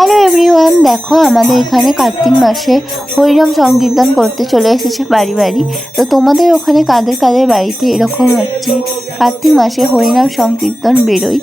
Hello everyone, দেখো আমাদের এখানে কার্তিক মাসে হরিনাম সংকীর্তন করতে চলে এসেছে বাড়ি বাড়ি। তো তোমাদের ওখানে কাদের কাদের বাড়িতে এরকম হচ্ছে কার্তিক মাসে হরিনাম সংকীর্তন বেরোয়,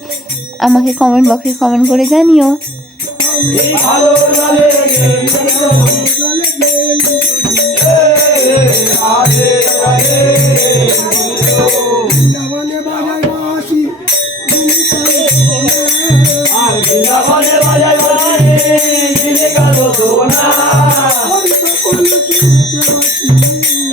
আমাকে কমেন্ট বক্সে কমেন্ট করে জানিও।